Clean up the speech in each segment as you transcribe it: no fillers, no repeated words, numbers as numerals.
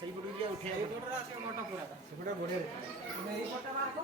সেই পটে উঠে এই পটে আছে মোটা পুরা সেটা বড়ে এই পটে মারকো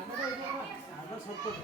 আমরা এই পটে আমরা সব পটে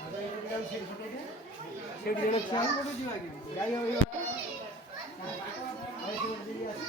আমরা এই পটে সেই পটে সেই ডিরেকশন পটে দিবা কি যাই হবে এই সেই দিলি আছে